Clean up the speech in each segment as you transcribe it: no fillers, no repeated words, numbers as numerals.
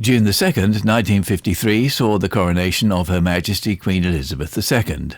June 2nd, 1953 saw the coronation of Her Majesty Queen Elizabeth II.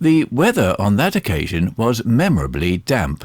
The weather on that occasion was memorably damp.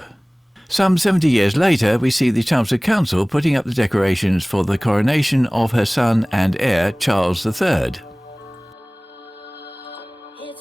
Some 70 years later, we see the Chelmsford Council putting up the decorations for the coronation of her son and heir, Charles III. It's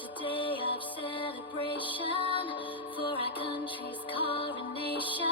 a day of celebration for our country's coronation.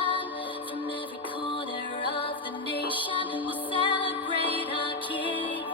From every corner of the nation, we'll celebrate our king.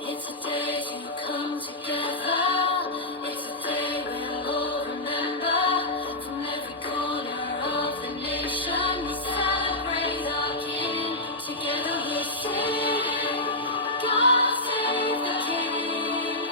It's a day to come together. It's a day we'll all remember. From every corner of the nation, we celebrate our king. Together we sing, God save the king.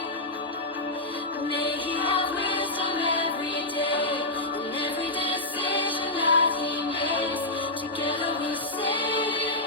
May he have wisdom every day, in every decision that he makes. Together we sing,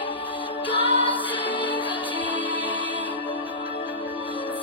God save the king.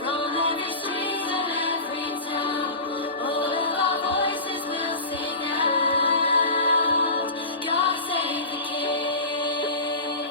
From every street and every town, all of our voices will sing out, God save the king.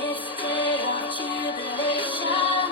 It's a day of jubilation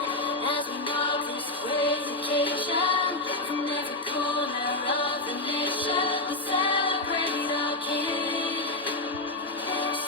as we mark this great occasion. From every corner of the nation, we celebrate our king.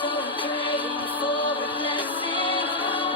So we're praying for a blessing.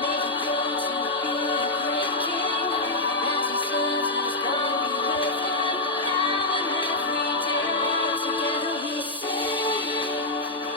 May he grow to be a great king. As he serves us, God be with him now and every day. Together we sing,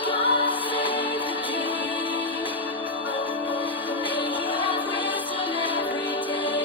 God save the king. May he have wisdom every day,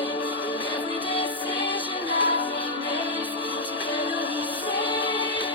in every decision that he makes. Together we sing,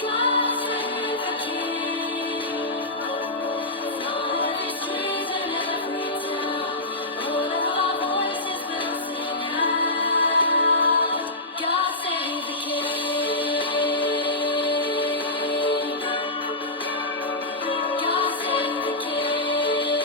God save the king. From every street and every town, all of our voices will sing out, God save the king. God save the king.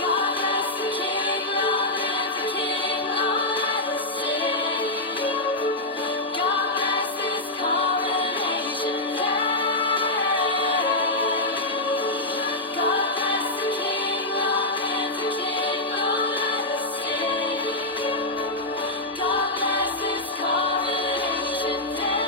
God bless the king, long live the king, long let us sing. God bless this coronation day. God bless the king, long live the king, long let us sing. God bless this coronation day.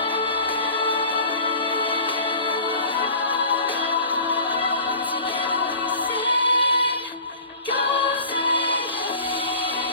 Together we sing, God save the king.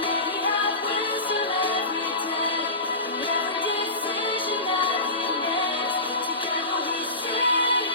May he have wisdom every day, in every decision that he makes. Together we sing,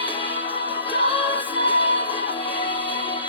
God save the king.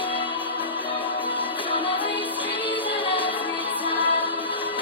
From every street and every town,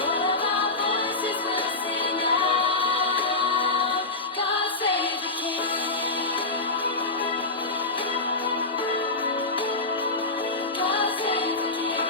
all of our voices will sing out, God save the king. God save the king.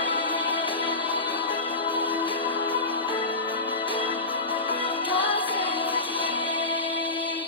God save the king.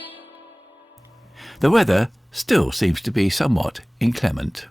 The weather still seems to be somewhat inclement.